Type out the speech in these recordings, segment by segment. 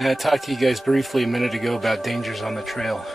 Now, I talked to you guys briefly a minute ago about dangers on the trail,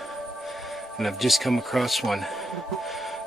and I've just come across one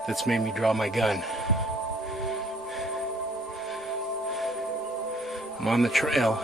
that's made me draw my gun. I'm on the trail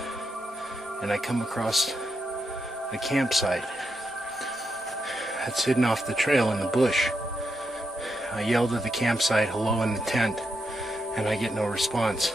and I come across a campsite that's hidden off the trail in the bush. I yelled at the campsite, "Hello," in the tent, and I get no response.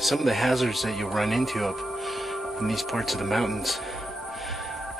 Some of the hazards that you'll run into up in these parts of the mountains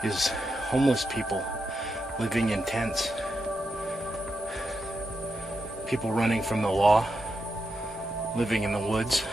is homeless people living in tents, people running from the law, living in the woods,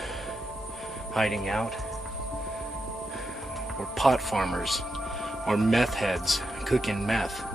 hiding out, or pot farmers, or meth heads cooking meth.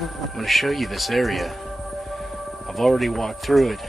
I'm going to show you this area. I've already walked through it,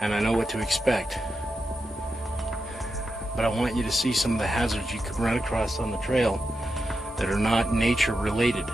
and I know what to expect. But I want you to see some of the hazards you could run across on the trail that are not nature related.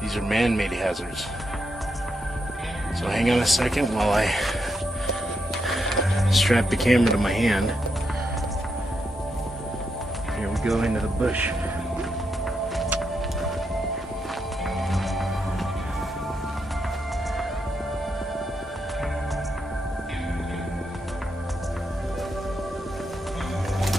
These are man-made hazards. So hang on a second while I strap the camera to my hand. Here we go into the bush.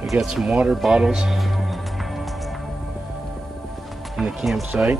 We got some water bottles in the campsite.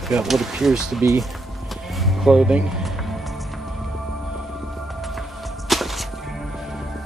We got what appears to be clothing,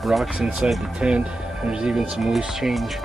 rocks inside the tent. There's even some loose change.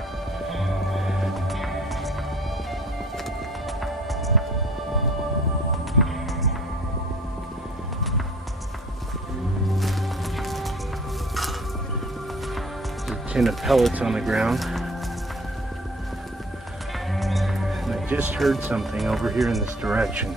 Tin of pellets on the ground. And I just heard something over here in this direction.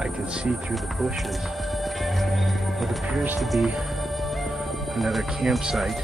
I can see through the bushes what appears to be another campsite.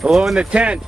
Hello in the tent.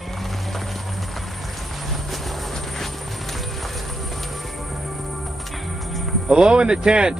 Hello in the tent.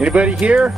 Anybody here?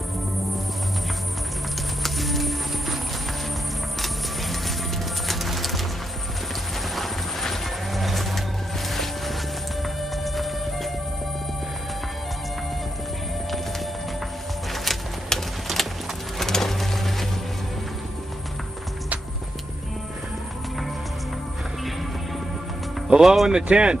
Hello in the tent.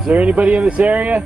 Is there anybody in this area?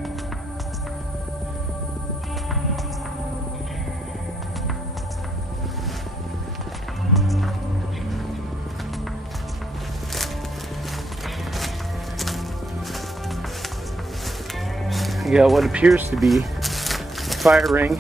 We got what appears to be a fire ring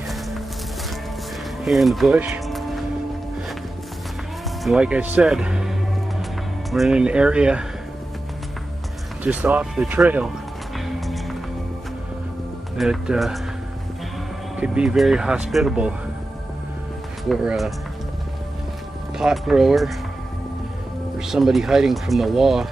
here in the bush. And like I said, we're in an area just off the trail that could be very hospitable for a pot grower or somebody hiding from the law.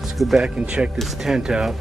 Let's go back and check this tent out.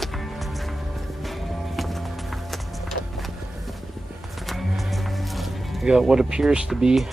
We got what appears to be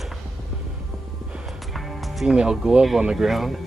a female glove on the ground.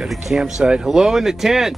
Got a campsite. Hello in the tent.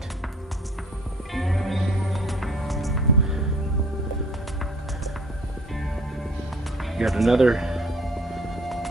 Got another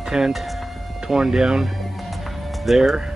tent torn down there.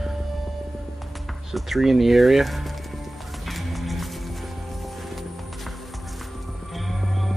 So 3 in the area.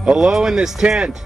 Hello in this tent.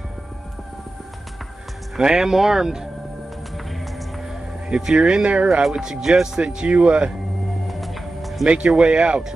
I am armed. If you're in there, I would suggest that you make your way out.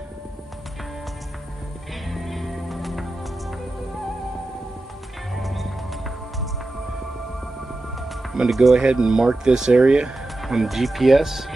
I'm going to go ahead and mark this area on the GPS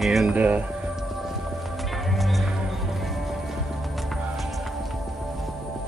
and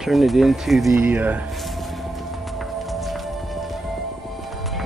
turn it into the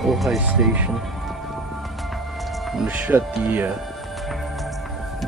Ojai station. I'm going to shut the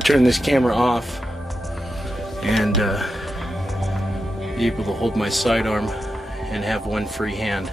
turn this camera off and be able to hold my sidearm and have one free hand.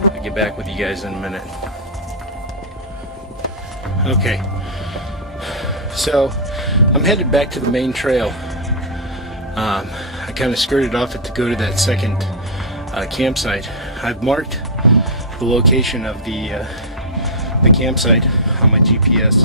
I'll get back with you guys in a minute. Okay, so I'm headed back to the main trail. I kind of skirted off it to go to that second campsite. I've marked the location of the campsite on my GPS,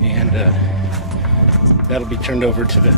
and that'll be turned over to the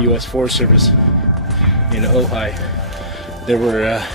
U.S. Forest Service in Ojai. There were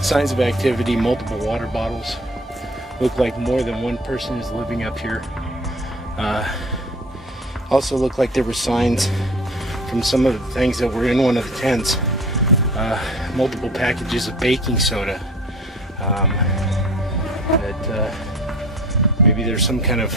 signs of activity, multiple water bottles. Looked like more than one person is living up here. Also looked like there were signs from some of the things that were in one of the tents. Multiple packages of baking soda. That maybe there's some kind of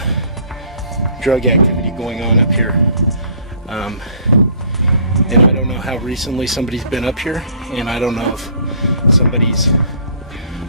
drug activity going on up here. And I don't know how recently somebody's been up here, and I don't know if somebody's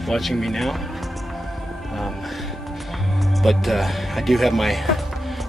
watching me now. But I do have my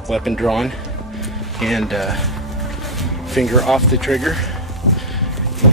weapon drawn and finger off the trigger,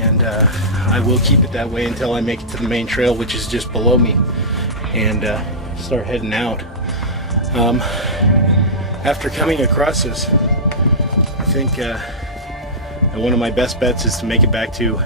and I will keep it that way until I make it to the main trail, which is just below me, and start heading out. After coming across this, I think one of my best bets is to make it back to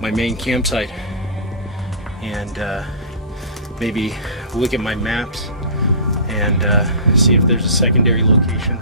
my main campsite and maybe look at my maps and see if there's a secondary location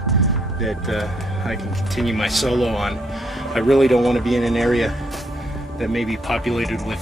that I can continue my solo on. I really don't want to be in an area that may be populated with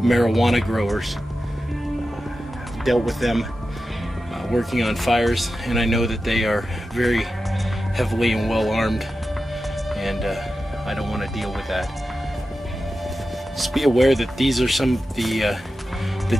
marijuana growers. I've dealt with them working on fires, and I know that they are very heavily and well armed, and I don't want to deal with that. Just be aware that these are some of the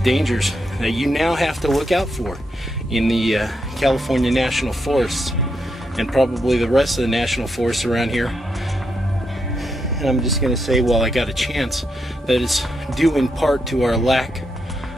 dangers that you now have to look out for in the California National Forests, and probably the rest of the national forests around here. And I'm just going to say, while I got a chance, that it's due in part to our lack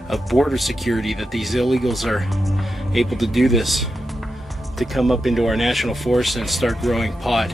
of border security that these illegals are able to do this, to come up into our national forest and start growing pot.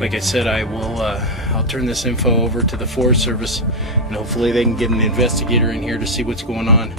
Like I said, I'll turn this info over to the Forest Service, and hopefully they can get an investigator in here to see what's going on.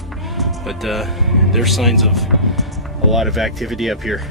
But there's signs of a lot of activity up here.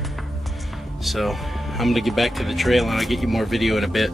So I'm gonna get back to the trail, and I'll get you more video in a bit.